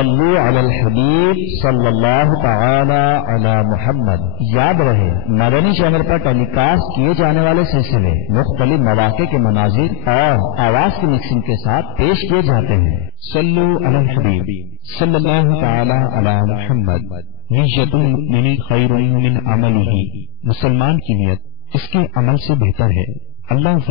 صلو علی الحبیب صلی اللہ تعالی علی محمد۔ یاد رہے مدنی چینل پر ٹیلی کاسٹ کیے جانے والے سلسلے مختلف مواقع کے مناظر اور آواز کی مکسنگ کے ساتھ پیش کیے جاتے ہیں۔ صلو علی الحبیب صلی اللہ تعالی علی محمد۔ نیت المؤمن خیر من عملہ، مسلمان کی نیت اس کے عمل سے بہتر ہے۔ اللہ عز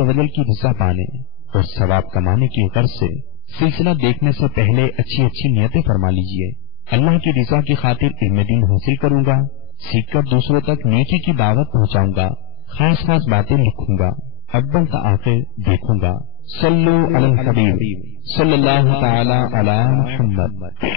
و جل کی رضا پانے اور ثواب کمانے کی غرض سے سلسلہ دیکھنے سے پہلے اچھی نیتیں فرما لیجئے۔ اللہ کی رضا کی خاطر علم دین حاصل کروں گا، سیکھ کر دوسروں تک نیکی کی دعوت پہنچاؤں گا، خاص باتیں لکھوں گا، اول تا آخر دیکھوں گا۔ صلو علی الحبیب صلی اللہ تعالی علی محمد۔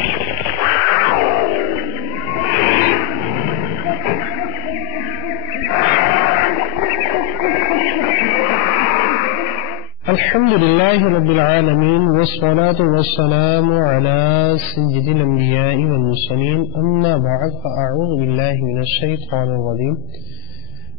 الحمد لله رب العالمين والصلاة والسلام على سيد الأنبياء والمرسلين، أما بعد فأعوذ بالله من الشيطان الرجيم.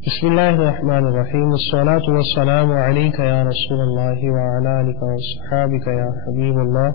بسم الله الرحمن الرحيم. والصلاة والسلام عليك يا رسول الله وعلى آلك وصحابك يا حبيب الله.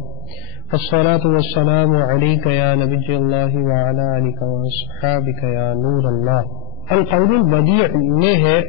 والصلاة والسلام عليك يا نبي الله وعلى آلك وصحابك يا نور الله. القول البديع یہ ہے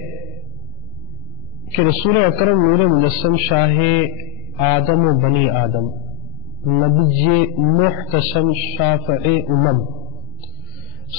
کہ رسول اکرم نور مجسم شاہ آدم و بنی آدم، نبی محتشم شافع امم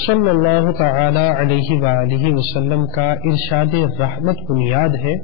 صلی اللہ تعالی علیہ وآلہ وسلم کا ارشاد رحمت بنیاد ہے،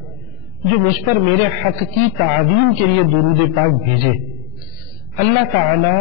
جو مجھ پر میرے حق کی تعظیم کے لیے درود پاک بھیجے۔ اللہ تعالی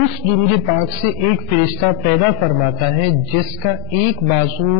اس درود پاک سے ایک فرشتہ پیدا فرماتا ہے جس کا ایک بازو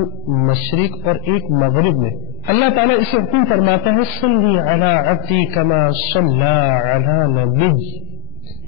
مشرق اور ایک مغرب میں۔ اللہ تعالیٰ اسے حکم فرماتا ہے صلی علی عبدی کما صلی علی نبی،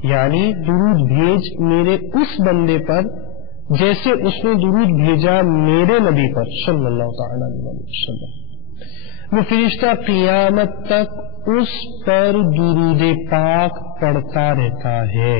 یعنی درود بھیج میرے اس بندے پر جیسے اس نے درود بھیجا میرے نبی پر صلی اللہ تعالی علیہ وسلم۔ وہ فرشتہ قیامت تک اس پر درود پاک پڑھتا رہتا ہے۔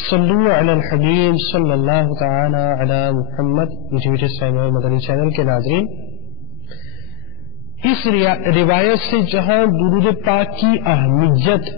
صلو علی الحبیب صلی اللہ تعالی علی محمد۔ میٹھے سامعین مدنی چینل کے ناظرین، اس روایت سے جہاں درود پاک کی اہمیت،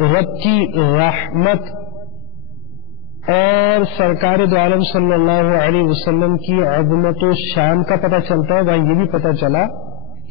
رب کی رحمت اور سرکار دو عالم صلی اللہ علیہ وسلم کی عظمت و شان کا پتہ چلتا ہے، وہاں یہ بھی پتہ چلا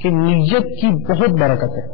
کہ نیت کی بہت برکت ہے۔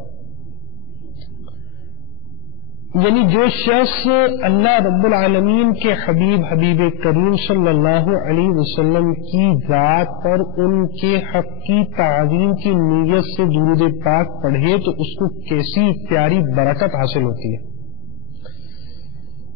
یعنی جو شخص اللہ رب العالمین کے حبیب کریم صلی اللہ علیہ وسلم کی ذات پر ان کے حق کی تعظیم کی نیت سے درود پاک پڑھے تو اس کو کیسی پیاری برکت حاصل ہوتی ہے،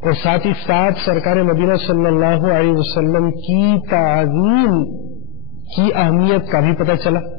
اور ساتھ ہی ساتھ سرکار مدینہ صلی اللہ علیہ وسلم کی تعظیم کی اہمیت کا بھی پتہ چلا۔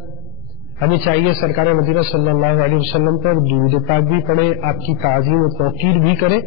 ہمیں چاہیے سرکار مدینہ صلی اللہ علیہ وسلم پر درود پاک بھی پڑھے، آپ کی تعظیم و توقیر بھی کرے،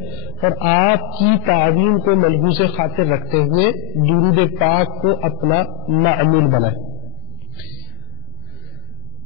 اور آپ کی تعظیم کو ملحوظ خاطر رکھتے ہوئے درود پاک کو اپنا معمول بنائے۔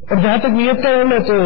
اور جہاں تک نیت کا علم ہے تو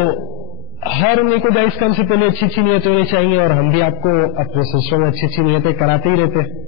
ہر نیک و جائز کام سے پہلے اچھی نیت ہونی چاہیے، اور ہم بھی آپ کو اپنے سلسلوں میں اچھی نیتیں کراتے ہی رہتے ہیں۔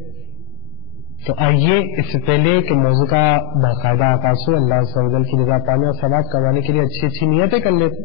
تو آئیے اس سے پہلے کہ موضوع کا باقاعدہ آغاز ہو، اللہ عز و جل کی رضا پانے اور ثواب کمانے کے لیے اچھی نیتیں کر لیتے۔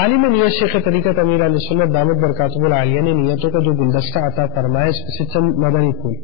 عالم نیت شیخ طریقت امیر علیہ سنت دامت برکاتہ العالیہ نے نیتوں کا جو گلدستہ عطا فرمایا، اس میں سے چند مدنی پھول۔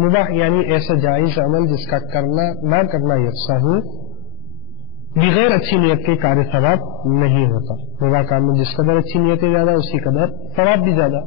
مباح یعنی ایسا جائز عمل جس کا کرنا نہ کرنا یکساں ہو، بغیر اچھی نیت کے کار ثواب نہیں ہوتا۔ مباح کام میں جس قدر اچھی نیتیں زیادہ اسی قدر ثواب بھی زیادہ۔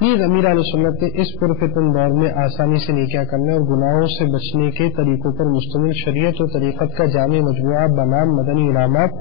نیز امیر علیہ سنت نے اس پرفتن دور میں آسانی سے نیکیاں کرنے اور گناہوں سے بچنے کے طریقوں پر مشتمل شریعت و طریقت کا جامع مجموعہ بنام مدنی انعامات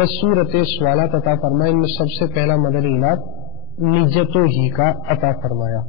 بصورت سوالات عطا فرمائے۔ ان میں سب سے پہلا مدنی انعام نیتوں ہی کا عطا فرمایا۔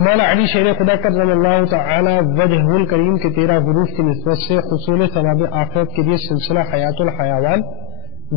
مولا علی شیر خدا کرم اللہ تعالی وجہ الکریم کے 13 حروف کی نسبت سے حصول ثواب آخرت کے لیے سلسلہ حیات الحیوان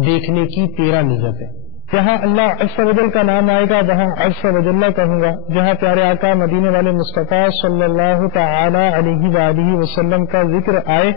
دیکھنے کی 13 نیتیں۔ جہاں اللہ عز و جل کا نام آئے گا وہاں عز و جل کہوں گا، جہاں پیارے آقا مدینے والے مصطفیٰ صلی اللہ تعالی علیہ وآلہ وسلم کا ذکر آئے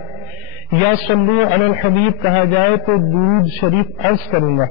یا صلو علی الحبیب کہا جائے تو درود شریف عرض کروں گا۔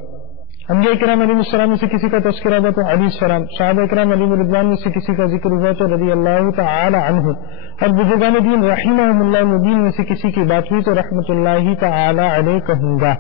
انبیاء کرام علیہ السلام میں سے کسی کا تذکرہ ہوا تو علیہ السلام، صحابہ کرام علیہ رضوان میں سے کسی کا ذکر ہوا تو رضی اللہ تعالی عنہ، اور بزرگان دین رحمہم اللہ مبین میں سے کسی کی بات ہوئی تو رحمت اللہ تعالی علیہ کہوں گا۔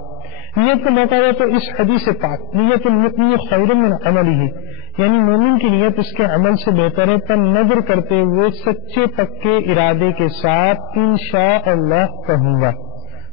نیت کا موقع ہے تو اس حدیث پاک نیت المؤمن خیر من عملہ، یعنی مومن کی نیت اس کے عمل سے بہتر ہے، پر نظر کرتے ہوئے سچے پکے ارادے کے ساتھ انشاء اللہ کہوں گا،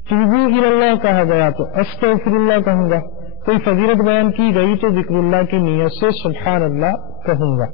توبو الی اللہ کہا گیا تو استغفر اللہ کہوں گا، کوئی فضیلت بیان کی گئی تو ذکر اللہ کی نیت سے سبحان اللہ کہوں گا۔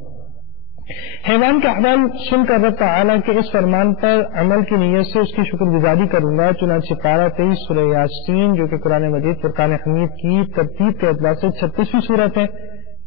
حیوان کے احوال سن کر رب تعالیٰ کے اس فرمان پر عمل کی نیت سے اس کی شکر گزاری کروں گا۔ چنانچہ پارہ 23 سورہ یاسین جو کہ قرآن مجید فرقان حمید کی ترتیب کے اعتبار سے 36ویں سورت ہے،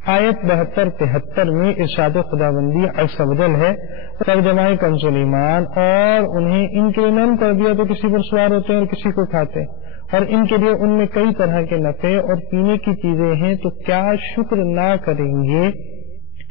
آیت 72-73 میں ارشاد خداوندی عز و جل ہے، ترجمہ کنز ایمان، اور انہیں ان کے لیے نام کر دیا تو کسی پر سوار ہوتے ہیں اور کسی کو کھاتے ہیں، اور ان کے لیے ان میں کئی طرح کے نفع اور پینے کی چیزیں ہیں، تو کیا شکر نہ کریں گے؟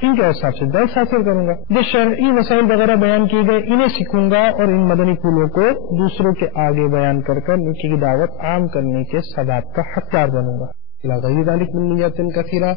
ان کے حساب سے درس حاصل کروں گا، جو شرعی مسائل وغیرہ بیان کیے گئے انہیں سیکھوں گا، اور ان مدنی پھولوں کو دوسروں کے آگے بیان کر کر نیکی کی دعوت عام کرنے کے ثواب کا حقدار بنوں گا۔ غیر ذالک من نیت کثیرہ،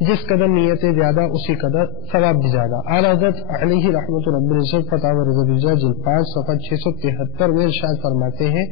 جس قدر نیتیں زیادہ اسی قدر ثواب بھی زیادہ۔ اعلیٰ حضرت علیہ رحمۃ رب العزت فتاوی رضویہ جلد 5 صفحہ 673 میں ارشاد فرماتے ہیں،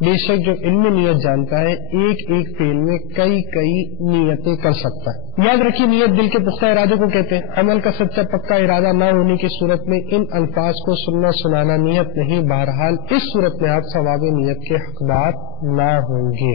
بے شک جو علم نیت جانتا ہے ایک ایک فعل میں کئی کئی نیتیں کر سکتا ہے۔ یاد رکھیے نیت دل کے پختہ ارادے کو کہتے ہیں، عمل کا سچا پکا ارادہ نہ ہونے کی صورت میں ان الفاظ کو سننا سنانا نیت نہیں، بہرحال اس صورت میں آپ ثواب نیت کے حقدار نہ ہوں گے۔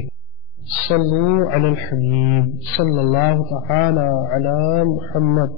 صلو علی الحبیب صلی اللہ تعالی علی محمد۔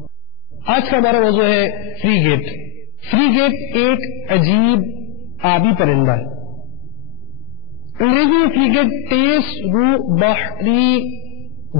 آج کا ہمارا موضوع ہے فری گیٹ۔ فری گیٹ ایک عجیب آبی پرندہ ہے، انگریزی میں فری گیٹ تیز رو بحری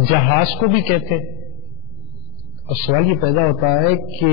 جہاز کو بھی کہتے ہیں، اور سوال یہ پیدا ہوتا ہے کہ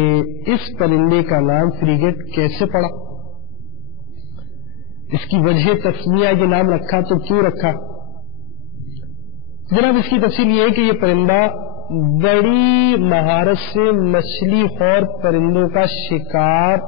اس پرندے کا نام فری گیٹ کیسے پڑا، اس کی وجہ تسمیہ یہ نام رکھا تو کیوں رکھا؟ جناب اس کی تفصیل یہ ہے کہ یہ پرندہ بڑی مہارت سے مچھلی خور پرندوں کا شکار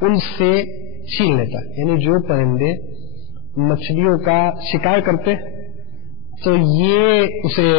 ان سے چھین لیتا ہے، یعنی جو پرندے مچھلیوں کا شکار کرتے تو یہ اسے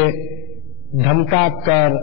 دھمکا کر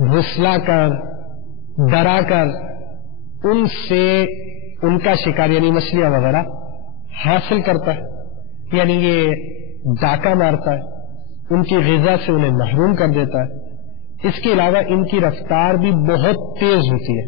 بھسلا کر ڈرا کر ان سے ان کا شکار یعنی مچھلیاں وغیرہ حاصل کرتا ہے، یعنی یہ ڈاکہ مارتا ہے، ان کی غذا سے انہیں محروم کر دیتا ہے۔ اس کے علاوہ ان کی رفتار بھی بہت تیز ہوتی ہے،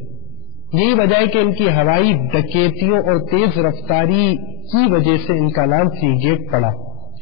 یہی وجہ ہے کہ ان کی ہوائی ڈکیتیوں اور تیز رفتاری کی وجہ سے ان کا نام فری گیٹ پڑا۔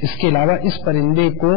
اس کے علاوہ اس پرندے کو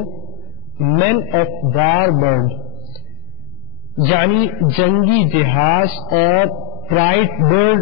مین آف وار برڈ یعنی جنگی جہاز اور پرائٹ برڈ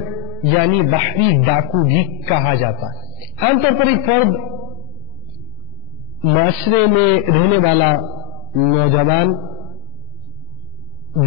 یعنی بحری ڈاکو بھی کہا جاتا ہے۔ عام طور پر ایک فرد معاشرے میں رہنے والا نوجوان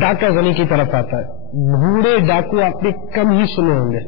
ڈاکہ زنی کی طرف آتا ہے، بوڑھے ڈاکو آپ نے کم ہی سنے ہوں گے۔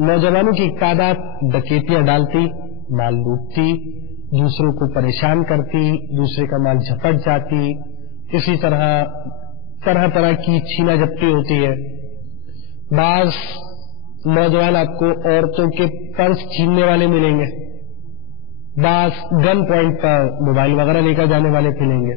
نوجوانوں کی تعداد ڈکیتیاں ڈالتی، مال لوٹتی، دوسروں کو پریشان کرتی، دوسرے کا مال جھپٹ جاتی، اسی طرح کی چھینا جھپٹی ہوتی ہے۔ بعض نوجوان آپ کو عورتوں کے پرس چھیننے والے ملیں گے، بعض گن پوائنٹ پر موبائل وغیرہ لے کر جانے والے ملیں گے۔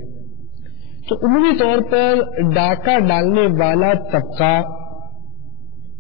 تو عمومی طور پر ڈاکہ ڈالنے والا طبقہ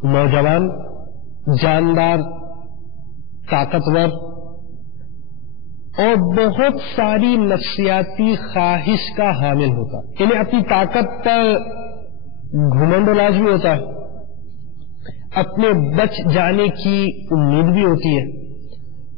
نوجوان، جاندار، طاقتور اور بہت ساری نفسیاتی خواہش کا حامل ہوتا ہے، انہیں اپنی طاقت پر گھمنڈ و لاز بھی ہوتا ہے، اپنے بچ جانے کی امید بھی ہوتی ہے،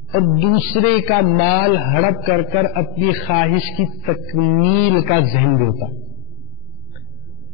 اور دوسرے کا مال ہڑپ کر کر اپنی خواہش کی تکمیل کا ذہن بھی ہوتا ہے۔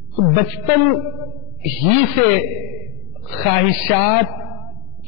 تو بچپن ہی سے خواہشات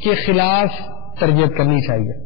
کے خلاف تربیت کرنی چاہیے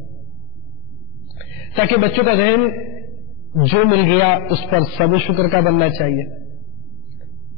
تاکہ بچوں کا ذہن جو مل گیا اس پر صبر شکر کا بننا چاہیے۔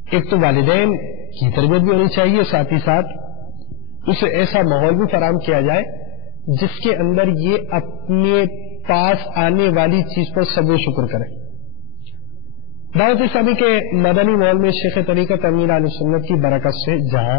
ایک تو والدین کی تربیت بھی ہونی چاہیے، ساتھ ہی ساتھ اسے ایسا ماحول بھی فراہم کیا جائے جس کے اندر یہ اپنے پاس آنے والی چیز پر صبر شکر کرے۔ دعوت اسلامی کے مدنی ماحول میں شیخ طریقت امیر اہل سنت کی برکت سے جہاں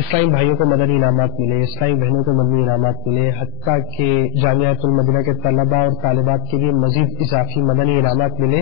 اسلامی بھائیوں کو مدنی انعامات ملے، اسلامی بہنوں کو مدنی انعامات ملے، حتیٰ کہ جامعۃ المدینہ کے طلباء اور طالبات کے لیے مزید اضافی مدنی انعامات ملے،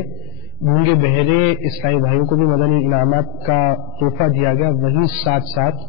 گونگے بہرے اسلامی بھائیوں کو بھی مدنی انعامات کا تحفہ دیا گیا، وہی ساتھ ساتھ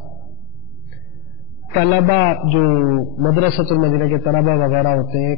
طلباء جو مدرسۃ المدینہ کے طلباء وغیرہ ہوتے ہیں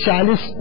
40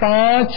5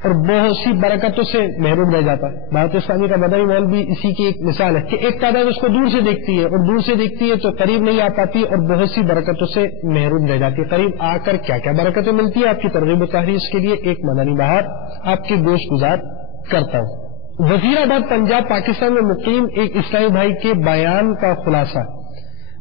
اور بہت سی برکتوں سے محروم رہ جاتا ہے. دعوت اسلامی کا مدنی ماحول بھی اسی کی ایک مثال ہے کہ ایک تعداد اس کو دور سے دیکھتی ہے اور دور سے دیکھتی ہے تو قریب نہیں آ پاتی اور بہت سی برکتوں سے محروم رہ جاتی ہے. قریب آ کر کیا کیا برکتیں ملتی ہے آپ کی ترغیب و تحریض کے لیے ایک مدنی بہار آپ کے گوش گزار کرتا ہوں. وزیر آباد پنجاب پاکستان میں مقیم ایک اسلامی بھائی کے بیان کا خلاصہ.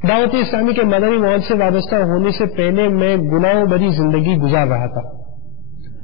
دعوت اسلامی کے مدنی ماحول سے وابستہ ہونے سے پہلے میں گناہوں بھری زندگی گزار رہا تھا.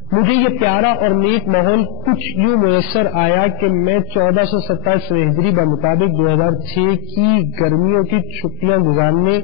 مجھے یہ پیارا اور نیک ماحول کچھ یوں میسر آیا کہ میں 1427 ہجری بمطابق 2006 کی گرمیوں کی چھٹیاں گزارنے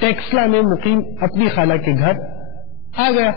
ٹیکسلا میں مقیم اپنی خالہ کے گھر آ گیا.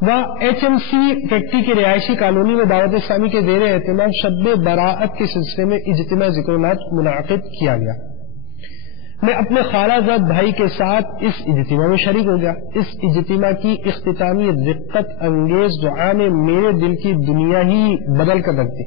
وہاں ایچ ایم سی فیکٹری کی رہائشی کالونی میں دعوت اسلامی کے زیر اہتمام شب براءت کے سلسلے میں اجتماع ذکرنات منعقد کیا گیا. میں اپنے خالہ زاد بھائی کے ساتھ اس اجتماع میں شریک ہو گیا. اس اجتماع کی اختتامی رقت انگیز دعا نے میرے دل کی دنیا ہی بدل کر رکھ دی.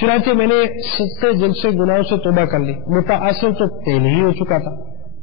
چنانچہ میں نے سچے دل سے گناہوں سے توبہ کر لی. متاثر تو پہلے ہی ہو چکا تھا.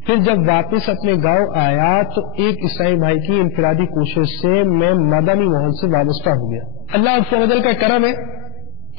پھر جب واپس اپنے گاؤں آیا تو ایک عیسائی بھائی کی انفرادی کوشش سے میں مدنی ماحول سے وابستہ ہو گیا. اللہ عز و جل کا کرم ہے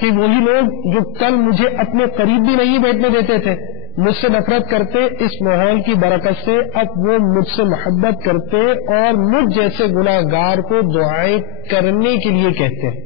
کہ وہی لوگ جو کل مجھے اپنے قریب بھی نہیں بیٹھنے دیتے تھے، مجھ سے نفرت کرتے، اس ماحول کی برکت سے اب وہ مجھ سے محبت کرتے اور مجھ جیسے گناہ گار کو دعائیں کرنے کے لیے کہتے ہیں.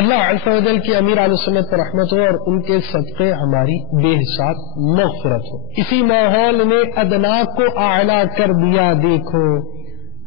اللہ عز و جل کی امیر اہل سنت پر رحمت ہو اور ان کے صدقے ہماری بے حساب مغفرت ہو. اسی ماحول نے ادنا کو اعلیٰ کر دیا، دیکھو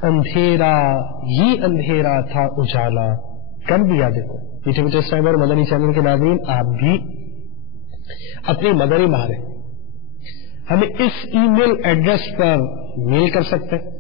اندھیرا ہی اندھیرا تھا اجالا کر دیا. دیکھو میٹھے میٹھے صاحب اور مدنی چینل کے ناظرین، آپ بھی اپنی مدنی بہاریں ہمیں اس ای میل ایڈریس پر میل کر سکتے ہیں.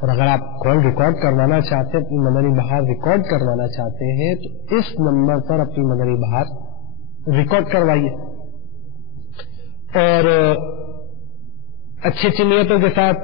اور اگر آپ کال ریکارڈ کروانا چاہتے ہیں، اپنی مدنی بہار ریکارڈ کروانا چاہتے ہیں تو اس نمبر پر اپنی مدنی بہار ریکارڈ کروائیے. اور اچھی اچھی نیتوں کے ساتھ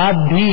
آپ بھی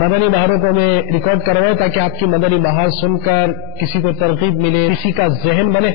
مدنی بہاروں کو میں ریکارڈ کروائے تاکہ آپ کی مدنی بہار سن کر کسی کو ترغیب ملے، کسی کا ذہن بنے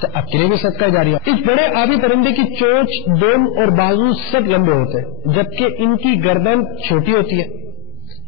تو آپ کے لیے بھی صدقہ جاری ہو. اس بڑے آبی پرندے کی چونچ، دم اور بازو سب لمبے ہوتے ہیں جبکہ ان کی گردن چھوٹی ہوتی ہے.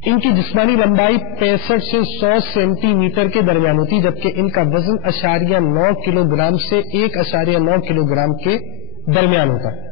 ان کی جسمانی لمبائی 65 سے 100 سینٹی میٹر کے درمیان ہوتی ہے جبکہ ان کا وزن 0.9 کلو گرام سے 1.9 کلو گرام کے درمیان ہوتا ہے.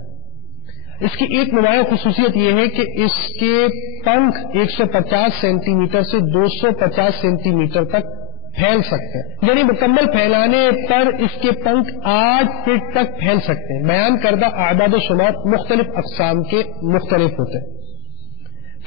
اس کی ایک نمایاں خصوصیت یہ ہے کہ اس کے پنکھ 150 سینٹی میٹر سے 250 سینٹی میٹر تک پھیل سکتے ہیں، یعنی مکمل پھیلانے پر اس کے پنکھ 8 فٹ تک پھیل سکتے ہیں. بیان کردہ اعداد و شمار مختلف اقسام کے مختلف ہوتے ہیں.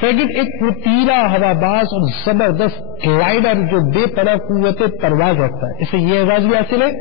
فریگیٹ ایک پرتیلا ہوا باز اور زبردست گلائڈر جو بے پناہ قوت پرواز رکھتا ہے. اسے یہ اعزاز بھی حاصل ہے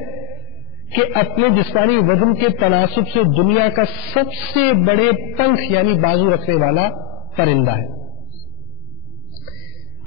کہ اپنے جسمانی وزن کے تناسب سے دنیا کا سب سے بڑے پنکھ یعنی بازو رکھنے والا پرندہ ہے.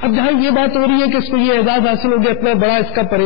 اب جہاں یہ بات ہو رہی ہے کہ اس کو یہ اعزاز حاصل ہو گیا، اتنا بڑا اس کا پر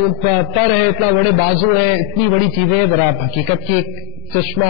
ہے، اتنا بڑے بازو ہے، اتنی بڑی چیزیں، ذرا آپ حقیقت کی ایک چشمہ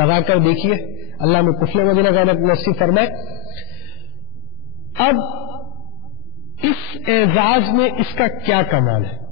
لگا کر دیکھیے. اللہ میں کفل مدینہ کا نصیب فرمائے. اب اس اعزاز میں اس کا کیا کمال ہے؟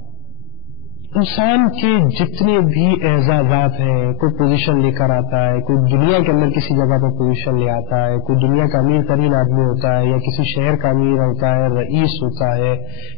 انسان کے جتنے بھی اعزازات ہیں، کوئی پوزیشن لے کر آتا ہے، کوئی دنیا کے اندر کسی جگہ پر پوزیشن لے آتا ہے، کوئی دنیا کا امیر ترین آدمی ہوتا ہے یا کسی شہر کا امیر ہوتا ہے، رئیس ہوتا ہے،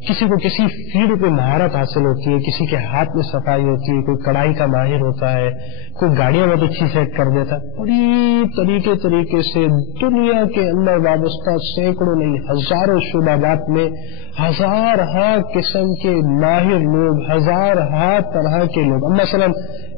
کسی کو کسی فیلڈ پہ مہارت حاصل ہوتی ہے، کسی کے ہاتھ میں صفائی ہوتی ہے، کوئی کڑھائی کا ماہر ہوتا ہے، کوئی گاڑیاں بہت اچھی سیٹ کر دیتا ہے. بڑی طریقے سے دنیا کے اندر وابستہ سینکڑوں نہیں ہزاروں شعبات میں ہزار ہاں قسم کے ماہر لوگ، ہزار ہاں طرح کے لوگ. اب مثلا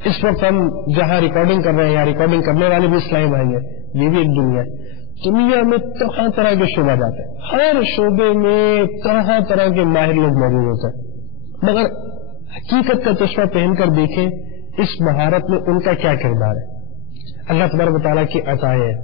اس وقت ہم جہاں ریکارڈنگ کر رہے ہیں یا ریکارڈنگ کرنے والے بھی اسلامی بھائی ہیں، یہ بھی ایک دنیا ہے. دنیا میں طرح طرح کے شعبہ جاتے ہیں، ہر شعبے میں طرح طرح کے ماہر لوگ موجود ہوتے ہیں. مگر حقیقت کا چشمہ پہن کر دیکھیں اس مہارت میں ان کا کیا کردار ہے. اللہ تبارک و تعالیٰ کی عطائیں،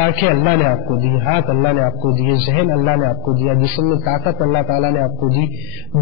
آنکھیں اللہ نے آپ کو دی، ہاتھ اللہ نے آپ کو دیے، ذہن اللہ نے آپ کو دیا، جسم میں طاقت اللہ تعالیٰ نے آپ کو دی،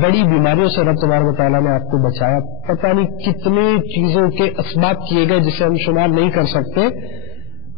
بڑی بیماریوں سے رب تبارک و تعالیٰ نے آپ کو بچایا. پتہ نہیں کتنے چیزوں کے اسباب کیے گئے جسے ہم شمار نہیں کر سکتے.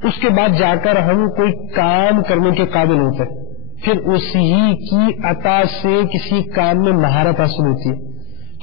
اس کے بعد جا کر ہم کوئی کام کرنے کے قابل ہوتے ہیں، پھر اسی کی عطا سے کسی کام میں مہارت حاصل ہوتی ہے.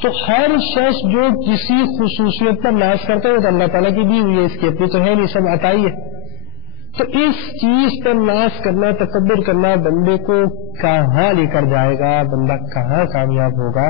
تو ہر شخص جو کسی خصوصیت پر ناز کرتا ہے وہ تو اللہ تعالیٰ کی دی ہوئی ہے، اس کی اپنی تو ہے نہیں، سب عطا ہی ہے. تو اس چیز پر ناز کرنا، تکبر کرنا بندے کو کہاں لے کر جائے گا، بندہ کہاں کامیاب ہوگا؟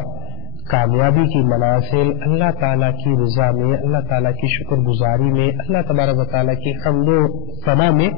کامیابی کی منازل اللہ تعالیٰ کی رضا میں، اللہ تعالیٰ کی شکر گزاری میں، اللہ تبارک و تعالیٰ کی حمد و ثنا میں،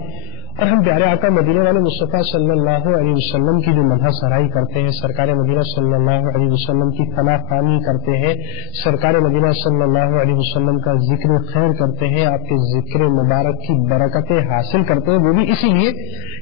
اور ہم پیارے آقا مدینے والے مصطفیٰ صلی اللہ علیہ وسلم کی جو مدح سرائی کرتے ہیں، سرکار مدینہ صلی اللہ علیہ وسلم کی ثنا خوانی کرتے ہیں، سرکار مدینہ صلی اللہ علیہ وسلم کا ذکر خیر کرتے ہیں، آپ کے ذکر مبارک کی برکتیں حاصل کرتے ہیں، وہ بھی اسی لیے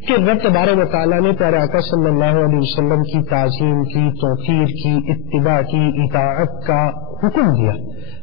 کہ رب تبارک و تعالیٰ نے پیارے آقا صلی اللہ علیہ وسلم کی تعظیم کی، توقیر کی، اتباع کی، اطاعت کا حکم دیا۔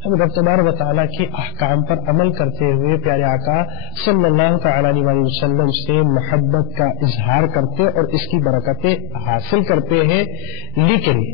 ہم رب تبارک و تعالیٰ کے احکام پر عمل کرتے ہوئے پیارے آقا صلی اللہ تعالیٰ علیہ وسلم سے محبت کا اظہار کرتے اور اس کی برکتیں حاصل کرتے ہیں، لیکن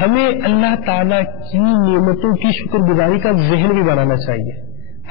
ہمیں اللہ تعالیٰ کی نعمتوں کی شکر گزاری کا ذہن بھی بنانا چاہیے۔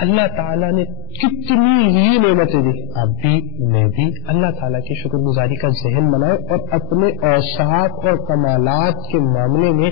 اللہ تعالیٰ نے کتنی ہی نعمتیں دی، آپ بھی میں بھی اللہ تعالیٰ کی شکر گزاری کا ذہن بنائے اور اپنے اوصاف اور کمالات کے معاملے میں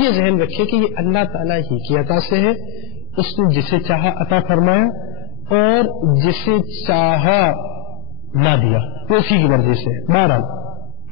یہ ذہن رکھے کہ یہ اللہ تعالیٰ ہی کی عطا سے ہے، اس نے جسے چاہا عطا فرمایا اور جسے چاہا نہ دیا، وہ اسی کی مرضی سے۔ بہرحال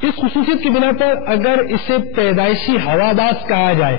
اس خصوصیت کی بنا پر اگر اسے پیدائشی ہواباز کہا جائے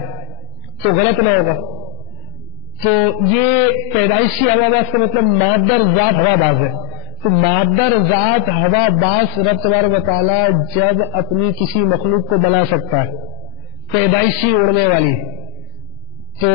تو غلط نہ ہوگا۔ تو یہ پیدائشی ہواباز کا مطلب مادر ذات ہواباز ہے۔ تو مادر ذات ہواباز رب تبارک و تعالیٰ جب اپنی کسی مخلوق کو بنا سکتا ہے پیدائشی اڑنے والی، تو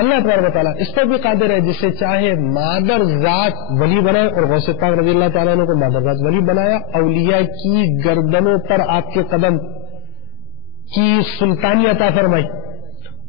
اللہ تبارک و تعالیٰ اس پر بھی قادر ہے، جسے چاہے مادر ذات ولی بنائے، اور غوث پاک رضی اللہ تعالیٰ نے کو مادر ذات ولی بنایا، اولیاء کی گردنوں پر آپ کے قدم کی سلطانی عطا فرمائی،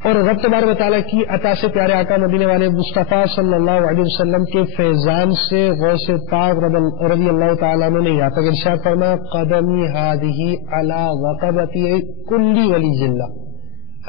اور رب تبارک و تعالیٰ کی عطا سے پیارے آقا مدینے والے مصطفیٰ صلی اللہ علیہ وسلم کے فیضان سے غوث پاک رضی اللہ تعالیٰ نے یہاں تک ارشاد فرمایا قدمی ہادی علی وقبتی کلی ولی اللہ،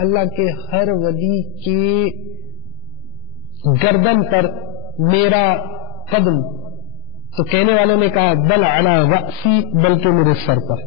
اللہ کے ہر ولی کے گردن پر میرا قدم، تو کہنے والوں نے کہا بل علی رأسی، بلکہ میرے سر پر۔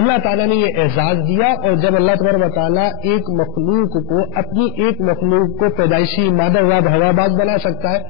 اللہ تعالیٰ نے یہ اعزاز دیا، اور جب اللہ تبارک و تعالیٰ ایک مخلوق کو، اپنی ایک مخلوق کو پیدائشی مادر ذات ہواباز بنا سکتا ہے،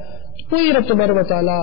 وہی رب تبارک و تعالیٰ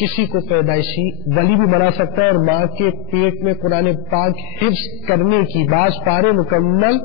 کسی کو پیدائشی ولی بھی بنا سکتا ہے، اور ماں کے پیٹ میں قرآن پاک حفظ کرنے کی، بعض پارے مکمل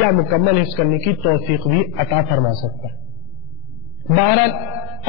یا مکمل حفظ کرنے کی توفیق بھی عطا فرما سکتا ہے۔ بہرحال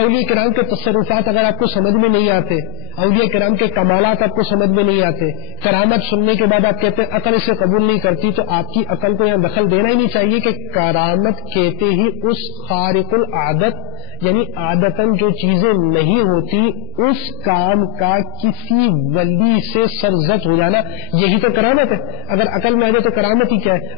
اولیاء کرام کے تصرفات اگر آپ کو سمجھ میں نہیں آتے، اولیاء کرام کے کمالات آپ کو سمجھ میں نہیں آتے، کرامت سننے کے بعد آپ کہتے ہیں عقل اسے قبول نہیں کرتی، تو آپ کی عقل کو یہاں دخل دینا ہی نہیں چاہیے کہ کرامت کہتے ہی اس خارق العادت، یعنی عادتاً جو چیزیں نہیں ہوتی اس کام کا کسی ولی سے سرزد ہو جانا، یہی تو کرامت ہے۔ اگر عقل میں آ جائے تو کرامت ہی کیا ہے؟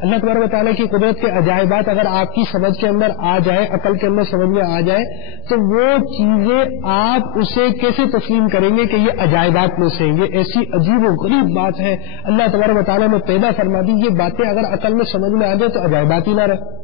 اللہ تبارک و تعالیٰ کی قدرت کے عجائبات اگر آپ کی سمجھ کے اندر آ جائے، عقل کے اندر سمجھ میں آ جائے، تو وہ چیزیں آپ اسے کیسے تسلیم کریں گے کہ یہ عجائبات میں سے، یہ ایسی عجیب و غریب بات ہے اللہ تبارک و تعالیٰ نے پیدا فرما دی، یہ باتیں اگر عقل میں سمجھ میں آ جائے تو عجائبات ہی نہ رہے۔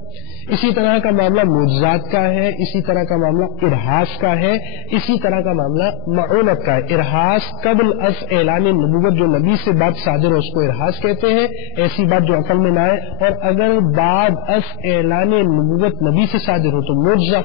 اسی طرح کا معاملہ معجزات کا ہے، اسی طرح کا معاملہ ارہاس کا ہے، اسی طرح کا معاملہ معونت کا ہے۔ ارہاس قبل از اعلان نبوت، جو نبی سے بات صادر ہو اس کو ارہاس کہتے ہیں، ایسی بات جو عقل میں نہ آئے، اور اگر بعد از اعلان نبوت نبی سے صادر ہو تو معجزہ،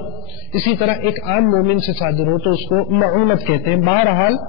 اسی طرح ایک عام مومن سے صادر ہو تو اس کو معونت کہتے ہیں۔ بہرحال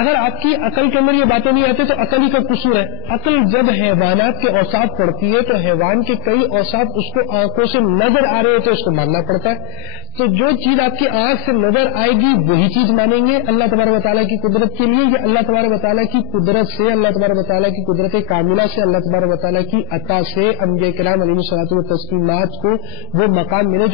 اگر آپ کی عقل کے اندر یہ باتیں نہیں آتی تو عقل ہی کا قصور ہے۔ عقل جب حیوانات کے اوصاف پڑھتی ہے تو حیوان کے کئی اوصاف اس کو آنکھوں سے نظر آ رہے ہوتے اس کو ماننا پڑتا ہے، تو جو چیز آپ کی آنکھ سے نظر آئے گی وہی چیز مانیں گے اللہ تبارک و تعالیٰ کی قدرت کے لیے، یا اللہ تبارک و تعالیٰ کی قدرت سے، اللہ تبارک و تعالیٰ کی قدرت کاملہ سے، اللہ تبارک و تعالیٰ کی عطا سے انبیاء کرام علیہ الصلوۃ والتسلیمات کو وہ مقام ملے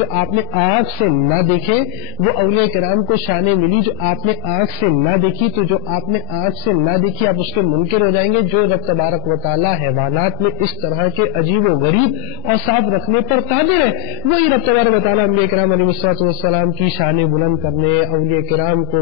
جو آپ نے آنکھ سے نہ دیکھے، وہ اولیاء کرام کو شانیں ملی جو آپ نے آنکھ سے نہ دیکھی، تو جو آپ نے آنکھ سے نہ دیکھی آپ اس کے منکر ہو جائیں گے۔ جو رب تبارک و تعالیٰ حیوانات میں اس طرح کے عجیب و غریب اور صاف رکھنے پر قادر ہے، وہی رب تبارک و تعالیٰ انبیاء کرام علیہ الصلوۃ والسلام کی شانیں بلند کرنے، اولیاء کرام کو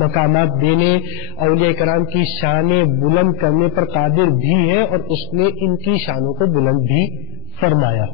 مقامات دینے، اولیاء کرام کی شانیں بلند کرنے پر قادر بھی ہے، اور اس نے ان کی شانوں کو بلند بھی فرمایا۔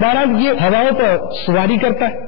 بہرحال یہ ہواؤں پر سواری کرتا ہے،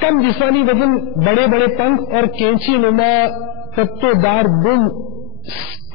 کم جسمانی وزن، بڑے بڑے پنکھ اور کینچی نما پتوں دار دم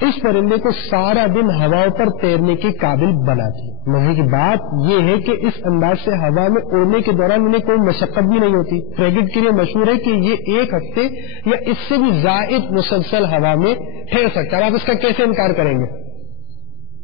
اس پرندے کو سارا دن ہواؤں پر تیرنے کے قابل بناتی ہے۔ مزے کی بات یہ ہے کہ اس انداز سے ہوا میں اڑنے کے دوران انہیں کوئی مشقت بھی نہیں ہوتی. فریگیٹ کے لیے مشہور ہے کہ یہ 1 ہفتے یا اس سے بھی زائد مسلسل ہوا میں ٹھہر سکتا ہے. آپ اس کا کیسے انکار کریں گے؟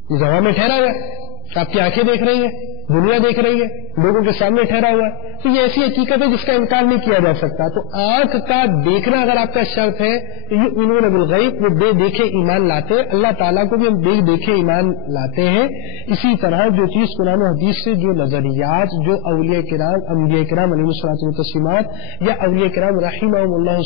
اس ہوا میں ٹھہرا ہوا ہے, آپ کی آنکھیں دیکھ رہی ہیں, دنیا دیکھ رہی ہے, لوگوں کے سامنے ٹھہرا ہوا ہے. تو یہ ایسی حقیقت ہے جس کا انکار نہیں کیا جا سکتا. تو آنکھ کا دیکھنا اگر آپ کا شرط ہے تو یہ یؤمنون بالغیب, وہ بے دیکھے ایمان لاتے ہیں. اللہ تعالیٰ کو بھی ہم بے دیکھے ایمان لاتے ہیں. اسی طرح جو چیز قرآن و حدیث سے, جو نظریات, جو اولیاء کرام, انبیاء کرام علیہ الصلوۃ والتسلیمات یا اولیاء کرام رحمہم اللہ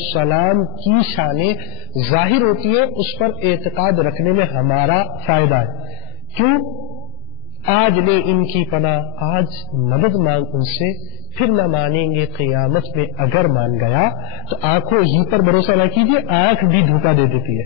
السلام کی شانیں ظاہر ہوتی ہے, اس پر اعتقاد رکھنے میں ہمارا فائدہ ہے. کیوں؟ آج لے ان کی پناہ, آج مدد مانگ ان سے, پھر نہ مانیں گے قیامت میں. اگر مان گیا تو آنکھوں ہی پر بھروسہ نہ کیجیے, آنکھ بھی دھوکہ دے دیتی ہے.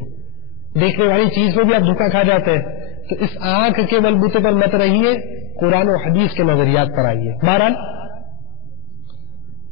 دیکھنے والی چیز میں بھی آپ دھوکہ کھا جاتے ہیں. تو اس آنکھ کے بلبوتے پر مت رہیے, قرآن و حدیث کے نظریات پر آئیے. بہرحال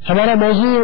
ہمارا موضوع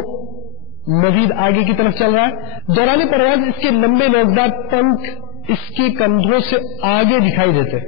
مزید آگے کی طرف چل رہا ہے. دوران پرواز اس کے لمبے نوکدار پنکھ اس کے کندھوں سے آگے دکھائی دیتے.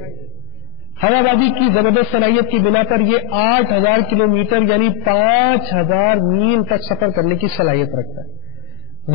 ہوا بازی کی زبردست صلاحیت کی بنا پر یہ 8000 کلومیٹر یعنی 5000 میل تک سفر کرنے کی صلاحیت رکھتا ہے.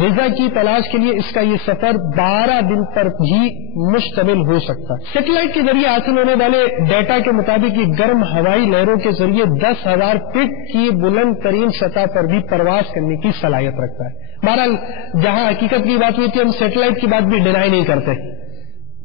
غذا کی تلاش کے لیے اس کا یہ سفر 12 دن پر بھی مشتمل ہو سکتا ہے. سیٹلائٹ کے ذریعے حاصل ہونے والے ڈیٹا کے مطابق یہ گرم ہوائی لہروں کے ذریعے 10,000 فٹ کی بلند ترین سطح پر بھی پرواز کرنے کی صلاحیت رکھتا ہے. بہرحال جہاں حقیقت کی بات ہوئی تھی, ہم سیٹلائٹ کی بات بھی ڈینائی نہیں کرتے.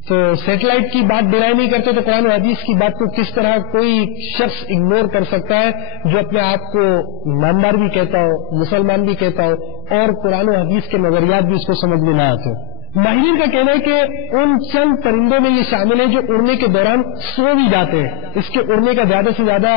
تو سیٹلائٹ کی بات ڈینائی نہیں کرتے تو قرآن و حدیث کی بات کو کس طرح کوئی شخص اگنور کر سکتا ہے جو اپنے آپ کو ایماندار بھی کہتا ہو, مسلمان بھی کہتا ہو, اور قرآن و حدیث کے نظریات بھی اس کو سمجھ میں نہ آتے. ماہرین کا کہنا ہے کہ ان چند پرندوں میں یہ شامل ہے جو اڑنے کے دوران سو بھی جاتے ہیں. اس کے اڑنے کا زیادہ سے زیادہ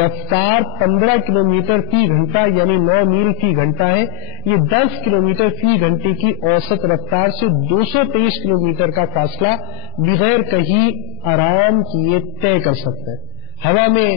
رفتار 15 کلومیٹر فی گھنٹہ یعنی 9 میل فی گھنٹہ ہے. یہ 10 کلومیٹر فی گھنٹے کی اوسط رفتار سے 223 کلومیٹر کا فاصلہ بغیر کہیں آرام کیے طے کر سکتے ہیں. ہوا میں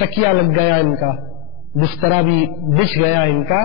تکیا لگ گیا ان کا, بسترا بھی بچھ گیا ان کا,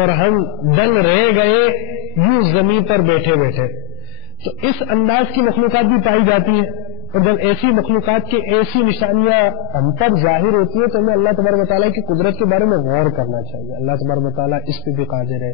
اور ہم دنگ رہ گئے یوں زمین پر بیٹھے بیٹھے. تو اس انداز کی مخلوقات بھی پائی جاتی ہیں, اور جب ایسی مخلوقات کی ایسی نشانیاں ہم پر ظاہر ہوتی ہیں تو ہمیں اللہ تبارک و تعالیٰ کی قدرت کے بارے میں غور کرنا چاہیے. اللہ تبارک و تعالیٰ اس پہ بھی قادر ہے.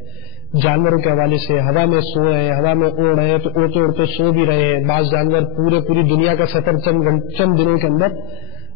جانوروں کے حوالے سے ہوا میں سو رہے ہیں, ہوا میں اڑ رہے ہیں تو اڑتے اڑتے سو بھی رہے ہیں. بعض جانور پوری دنیا کا سفر چند دنوں کے اندر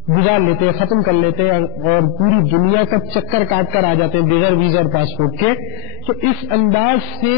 گزار لیتے ہیں, ختم کر لیتے ہیں, اور پوری دنیا کا چکر کاٹ کر آ جاتے ہیں بغیر ویزا اور پاسپورٹ کے. تو اس انداز سے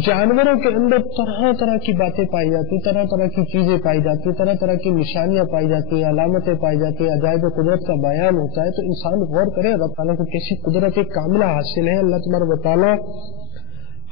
جانوروں کے اندر طرح طرح کی باتیں پائی جاتی, طرح طرح کی چیزیں پائی جاتی, طرح طرح کی نشانیاں پائی جاتی ہیں, علامتیں پائی جاتی ہیں, عجائب قدرت کا بیان ہوتا ہے. تو انسان غور کرے اللہ تعالیٰ کو کیسی قدرت کاملہ حاصل ہے. اللہ تبارک و تعالیٰ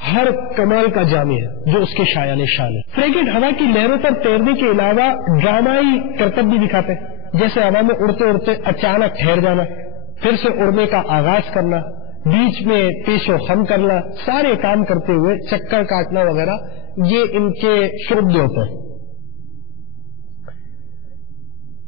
ہر کمال کا جامع ہے جو اس کے شایان شان ہے. فریگیٹ ہوا کی لہروں پر تیرنے کے علاوہ ڈرامائی کرتب بھی دکھاتے ہیں, جیسے ہوا میں اڑتے اڑتے اچانک ٹھہر جانا, پھر سے اڑنے کا آغاز کرنا, بیچ میں پیش و خم کرنا, سارے کام کرتے ہوئے چکر کاٹنا وغیرہ, یہ ان کے شعبے ہوتے ہیں.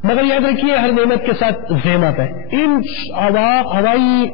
مگر یاد رکھیے ہر نعمت کے ساتھ زحمت ہے. ان ہوائی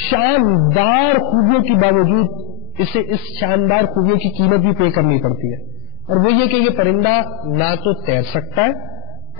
شاندار خوبیوں کے باوجود اسے اس شاندار خوبیوں کی قیمت بھی پے کرنی پڑتی ہے, اور وہ یہ کہ یہ پرندہ نہ تو تیر سکتا ہے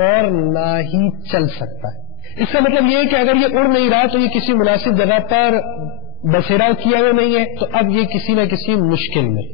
اور نہ ہی چل سکتا ہے. اس کا مطلب یہ ہے کہ اگر یہ اڑ نہیں رہا تو یہ کسی مناسب جگہ پر بسیرا کیا ہوا نہیں ہے, تو اب یہ کسی نہ کسی مشکل میں.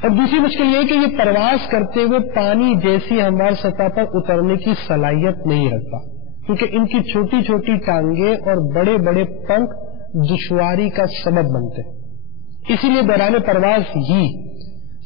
اور دوسری مشکل یہ ہے کہ یہ پرواز کرتے ہوئے پانی جیسی ہموار سطح پر اترنے کی صلاحیت نہیں رکھتا, کیونکہ ان کی چھوٹی چھوٹی ٹانگیں اور بڑے بڑے پنکھ دشواری کا سبب بنتے. اسی لیے دوران پرواز ہی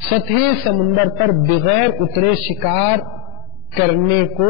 سطح سمندر پر بغیر اترے شکار کرنے کو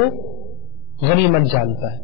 غنیمت جانتا ہے.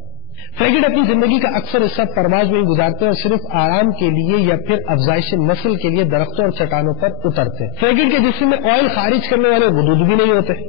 فریگیٹ اپنی زندگی کا اکثر حصہ پرواز میں ہی گزارتے ہیں, اور صرف آرام کے لیے یا پھر افزائش نسل کے لیے درختوں اور چٹانوں پر اترتے ہیں. فریگیٹ کے جسم میں آئل خارج کرنے والے غدود بھی نہیں ہوتے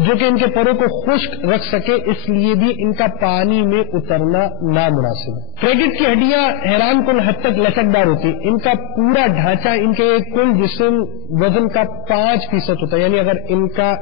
جو کہ ان کے پروں کو خشک رکھ سکے, اس لیے بھی ان کا پانی میں اترنا نامناسب ہے. فریگیٹ کی ہڈیاں حیران کن حد تک لچکدار ہوتی. ان کا پورا ڈھانچہ ان کے کل جسم وزن کا 5% ہوتا ہے. یعنی اگر ان کا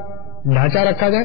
ڈھانچہ رکھا جائے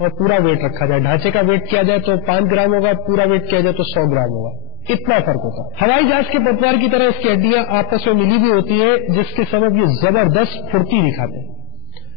اور پورا ویٹ رکھا جائے, ڈھانچے کا ویٹ کیا جائے تو 5 گرام ہوگا, پورا ویٹ کیا جائے تو 100 گرام ہوگا, اتنا فرق ہوتا ہے. ہوائی جہاز کے پتوار کی طرح اس کی ہڈیاں آپس میں ملی بھی ہوتی ہے, جس کے سبب یہ زبردست پھرتی دکھاتے ہیں.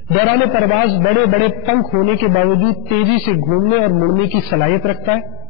دوران پرواز بڑے بڑے پنکھ ہونے کے باوجود تیزی سے گھومنے اور مڑنے کی صلاحیت رکھتا ہے۔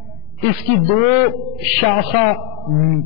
اس کی 2 شاخہ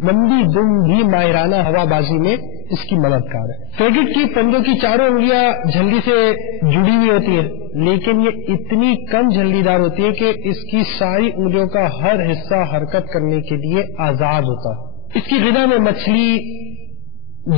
لمبی دم بھی ماہرانہ ہوا بازی میں اس کی مددگار ہے۔ فریگیٹ کی پندوں کی 4 انگلیاں جھلڈی سے جڑی ہوئی ہوتی ہیں، لیکن یہ اتنی کم جھلڈی دار ہوتی ہے کہ اس کی ساری انگلیوں کا ہر حصہ حرکت کرنے کے لیے آزاد ہوتا ہے۔ اس کی غذا میں مچھلی،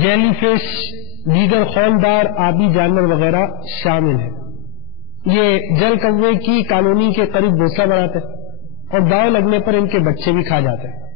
جیلی فش، دیگر خولدار آبی جانور وغیرہ شامل ہیں۔ یہ جل کوے کی کالونی کے قریب گھونسلہ بناتے ہیں اور داؤ لگنے پر ان کے بچے بھی کھا جاتے ہیں۔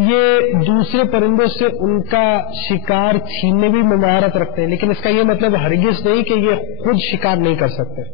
یہ دوسرے پرندوں سے ان کا شکار چھیننے بھی مہارت رکھتے ہیں، لیکن اس کا یہ مطلب ہرگز نہیں کہ یہ خود شکار نہیں کر سکتے۔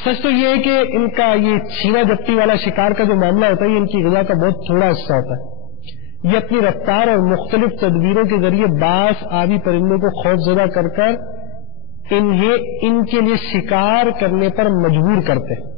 سچ تو یہ ہے کہ ان کا یہ چھینا جپٹی والا شکار کا جو معاملہ ہوتا ہے یہ ان کی غذا کا بہت تھوڑا حصہ ہوتا ہے۔ یہ اپنی رفتار اور مختلف تدبیروں کے ذریعے بعض آبی پرندوں کو خوف زدہ کر کر انہیں ان کے لیے شکار کرنے پر مجبور کرتے ہیں۔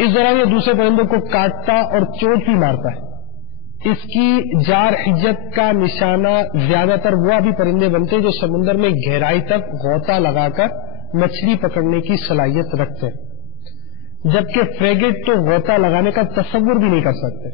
اس دوران یہ دوسرے پرندوں کو کاٹتا اور چوٹ بھی مارتا ہے۔ اس کی جارحیت کا نشانہ زیادہ تر وہ آبی پرندے بنتے ہیں جو سمندر میں گہرائی تک غوطہ لگا کر مچھلی پکڑنے کی صلاحیت رکھتے ہیں، جبکہ فریگیٹ تو غوطہ لگانے کا تصور بھی نہیں کر سکتے۔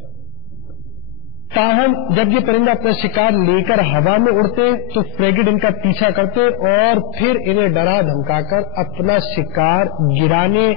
تاہم جب یہ پرندہ اپنا شکار لے کر ہوا میں اڑتے تو فریگیٹ ان کا پیچھا کرتے اور پھر انہیں ڈرا دھمکا کر اپنا شکار گرانے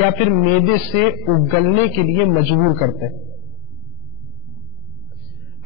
یا پھر میدے سے اگلنے کے لیے مجبور کرتے۔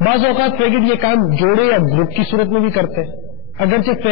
بعض اوقات فریگیٹ یہ کام جوڑے یا گروپ کی صورت میں بھی کرتے ہیں۔ اگرچہ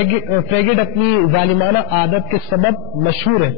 فریگیٹ اپنی ظالمانہ عادت کے سبب مشہور ہے،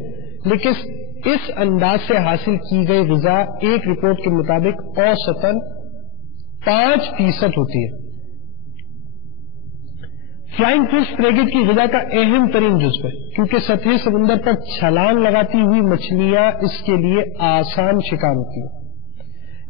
لیکن اس انداز سے حاصل کی گئی غذا ایک رپورٹ کے مطابق اوسطاً 5% ہوتی ہے۔ فلائنگ فش فریگیٹ کی غذا کا اہم ترین جزو ہے، کیونکہ سطحی سمندر پر چھلانگ لگاتی ہوئی مچھلیاں اس کے لیے آسان شکار ہوتی ہیں۔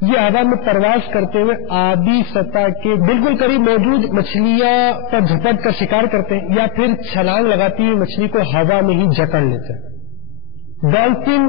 یہ ہوا میں پرواز کرتے ہوئے آبی سطح کے بالکل قریب موجود مچھلیاں پر جھپٹ کر شکار کرتے ہیں یا پھر چھلانگ لگاتی ہوئی مچھلی کو ہوا میں ہی جکڑ لیتے ہیں۔ ڈالفن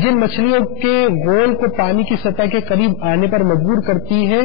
جن مچھلیوں کے غول کو پانی کی سطح کے قریب آنے پر مجبور کرتی ہے،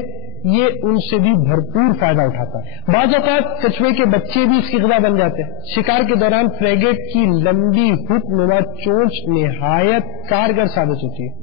یہ ان سے بھی بھرپور فائدہ اٹھاتا ہے۔ بعض اوقات کچھوے کے بچے بھی اس کی غذا بن جاتے ہیں۔ شکار کے دوران فریگیٹ کی لمبی ہک نما چونچ نہایت کارگر ثابت ہوتی ہے۔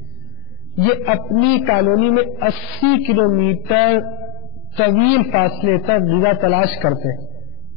یہ اپنی کالونی میں 80 کلومیٹر طویل فاصلے تک غذا تلاش کرتے ہیں۔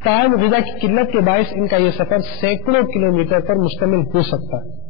تاہم غذا کی قلت کے باعث ان کا یہ سفر سینکڑوں کلومیٹر پر مشتمل ہو سکتا ہے۔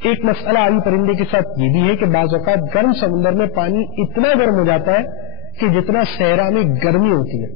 ایک مسئلہ آبی پرندے کے ساتھ یہ بھی ہے کہ بعض اوقات گرم سمندر میں پانی اتنا گرم ہو جاتا ہے کہ جتنا صحرا میں گرمی ہوتی ہے۔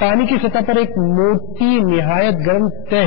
پانی کی سطح پر ایک موٹی نہایت گرم تہ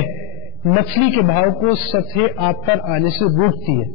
مچھلی کے بہاؤ کو سطح آب پر آنے سے روکتی ہے،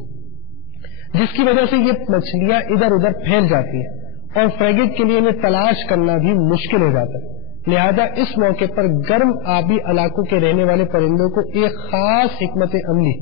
جس کی وجہ سے یہ مچھلیاں ادھر ادھر پھیل جاتی ہیں اور فریگیٹ کے لیے انہیں تلاش کرنا بھی مشکل ہو جاتا ہے۔ لہذا اس موقع پر گرم آبی علاقوں کے رہنے والے پرندوں کو ایک خاص حکمت عملی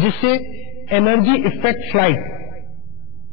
جسے انرجی افیکٹ فلائٹ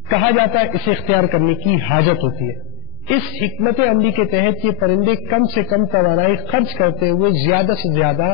کہا جاتا ہے، اسے اختیار کرنے کی حاجت ہوتی ہے۔ اس حکمت عملی کے تحت یہ پرندے کم سے کم توانائی خرچ کرتے ہوئے زیادہ سے زیادہ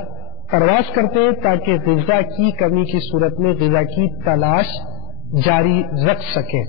پرواز کرتے ہیں تاکہ غذا کی کمی کی صورت میں غذا کی تلاش جاری رکھ سکیں۔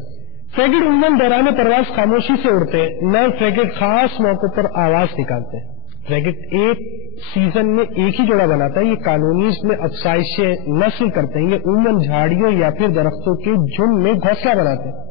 فریگیٹ عموماً دوران پرواز خاموشی سے اڑتے ہیں، نئے فریگیٹ خاص موقعوں پر آواز نکالتے ہیں۔ فریگیٹ ایک سیزن میں ایک ہی جوڑا بناتا ہے۔ یہ کالونیز میں افزائش نسل کرتے ہیں۔ یہ عموماً جھاڑیوں یا پھر درختوں کے جھنڈ میں گھونسلہ بناتے ہیں۔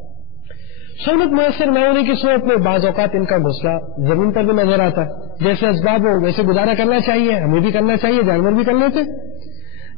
سہولت میسر نہ ہونے کی صورت میں بعض اوقات ان کا گھونسلہ زمین پر بھی نظر آتا ہے۔ جیسے اسباب ہو ویسے گزارا کرنا چاہیے، ہمیں بھی کرنا چاہیے، جانور بھی کر لیتے۔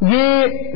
یہ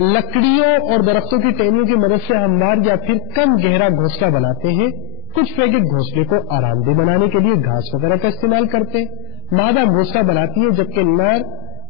لکڑیوں اور درختوں کی ٹہنیوں کی مدد سے ہموار یا پھر کم گہرا گھونسلہ بناتے ہیں۔ کچھ فریگیٹ گھونسلے کو آرام دہ بنانے کے لیے گھاس وغیرہ کا استعمال کرتے ہیں۔ مادہ گھونسلہ بناتی ہے جبکہ نر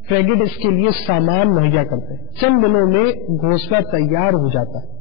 فریگیٹ اس کے لیے سامان مہیا کرتے ہیں۔ چند دنوں میں گھونسلہ تیار ہو جاتا ہے،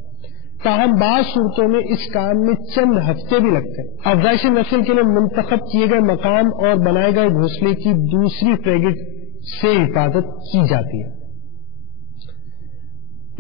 تاہم بعض صورتوں میں اس کام میں چند ہفتے بھی لگتے ہیں۔ افزائش نسل کے لیے منتخب کیے گئے مقام اور بنائے گئے گھونسلے کی دوسری فریگیٹ سے حفاظت کی جاتی ہے۔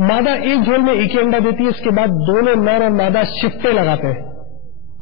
مادہ ایک جھول میں ایک ہی انڈا دیتی ہے۔ اس کے بعد دونوں نر اور مادہ شفٹیں لگاتے ہیں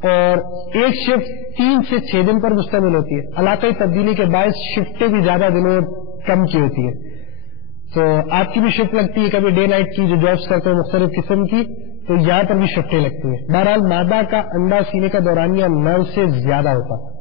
اور ایک شفٹ 3 سے 6 دن پر مشتمل ہوتی ہے۔ علاقائی تبدیلی کے باعث شفٹیں بھی زیادہ دنوں کم کی ہوتی ہے، تو آپ کی بھی شفٹ لگتی ہے، کبھی ڈے نائٹ کی جو جابس کرتے ہیں مختلف قسم کی، تو یہاں پر بھی شفٹیں لگتی ہیں۔ بہرحال مادہ کا انڈا سینے کا دورانیہ نر سے زیادہ ہوتا ہے۔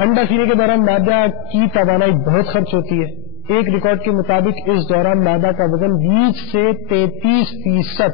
انڈا سینے کے دوران مادہ کی توانائی بہت خرچ ہوتی ہے. ایک ریکارڈ کے مطابق اس دوران مادہ کا وزن 20 سے 33%،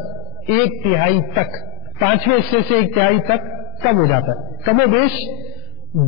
ایک تہائی تک، 5ویں حصے سے ایک تہائی تک کم ہو جاتا ہے. کم و بیش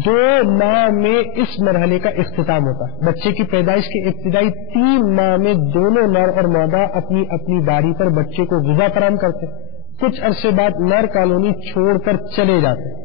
2 ماہ میں اس مرحلے کا اختتام ہوتا ہے. بچے کی پیدائش کے ابتدائی 3 ماہ میں دونوں نر اور مادہ اپنی اپنی باری پر بچے کو غذا فراہم کرتے ہیں. کچھ عرصے بعد نر کالونی چھوڑ کر چلے جاتے ہیں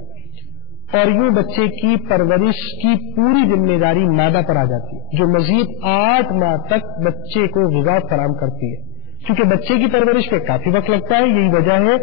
اور یوں بچے کی پرورش کی پوری ذمہ داری مادہ پر آ جاتی ہے، جو مزید 8 ماہ تک بچے کو غذا فراہم کرتی ہے. چونکہ بچے کی پرورش میں کافی وقت لگتا ہے، یہی وجہ ہے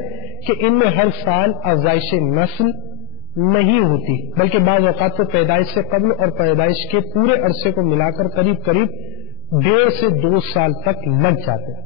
کہ ان میں ہر سال افزائش نسل نہیں ہوتی، بلکہ بعض اوقات تو پیدائش سے قبل اور پیدائش کے پورے عرصے کو ملا کر قریب 1.5 سے 2 سال تک لگ جاتے ہیں.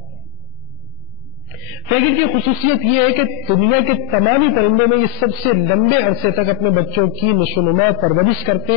فیگٹ کی خصوصیت یہ ہے کہ دنیا کے تمام ہی پرندوں میں یہ سب سے لمبے عرصے تک اپنے بچوں کی نشوونما اور پرورش کرتے،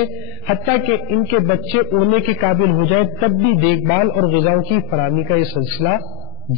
حتیٰ کہ ان کے بچے اڑنے کے قابل ہو جائیں تب بھی دیکھ بھال اور غذاؤں کی فراہمی کا یہ سلسلہ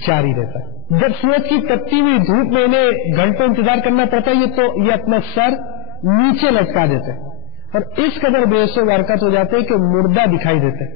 جاری رہتا ہے. جب سورج کی تپتی ہوئی دھوپ میں انہیں گھنٹوں انتظار کرنا پڑتا ہے تو یہ اپنا سر نیچے لٹکا دیتے ہیں اور اس قدر بے حس و حرکت ہو جاتے ہیں کہ مردہ دکھائی دیتے ہیں.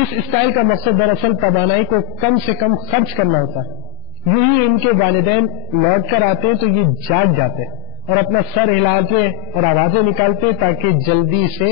اس اسٹائل کا مقصد دراصل توانائی کو کم سے کم خرچ کرنا ہوتا ہے. یوں ہی ان کے والدین لوٹ کر آتے ہیں تو یہ جاگ جاتے ہیں اور اپنا سر ہلاتے اور آوازیں نکالتے ہیں تاکہ جلدی سے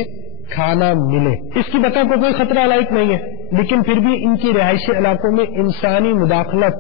کھانا ملے. اس کی بقا کو کوئی خطرہ لائق نہیں ہے، لیکن پھر بھی ان کی رہائشی علاقوں میں انسانی مداخلت،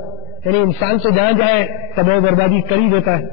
یعنی انسان تو جہاں جائے تباہ و بربادی کر ہی دیتا ہے.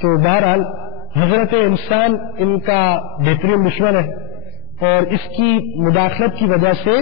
تو بہرحال حضرت انسان ان کا بہترین دشمن ہے اور اس کی مداخلت کی وجہ سے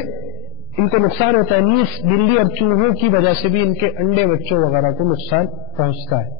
ان کو نقصان ہوتا ہے. نیز بلی اور چوہوں کی وجہ سے بھی ان کے انڈے بچوں وغیرہ کو نقصان پہنچتا ہے.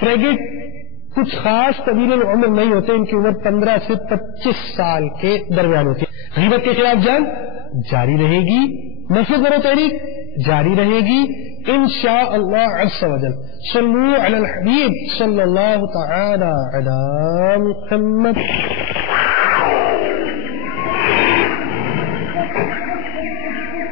فریگیٹ کچھ خاص طویل العمر نہیں ہوتے، ان کی عمر 15 سے 25 سال کے درمیان ہوتی ہے. غیبت کے خلاف جنگ جاری رہے گی، نفرت و تحریک جاری رہے گی انشاء اللہ عز و جل. صلو علی الحبیب صلی اللہ تعالی علی محمد.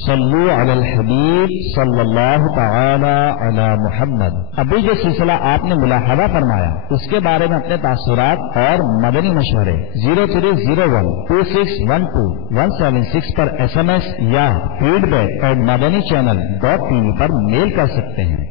صلو علی الحبیب صلی اللہ تعالی علی محمد. ابھی جو سلسلہ آپ نے ملاحظہ فرمایا اس کے بارے میں اپنے تاثرات اور مدنی مشورے 03012612 پر SMS یا feedback@madanichannel.tv پر میل کر سکتے ہیں.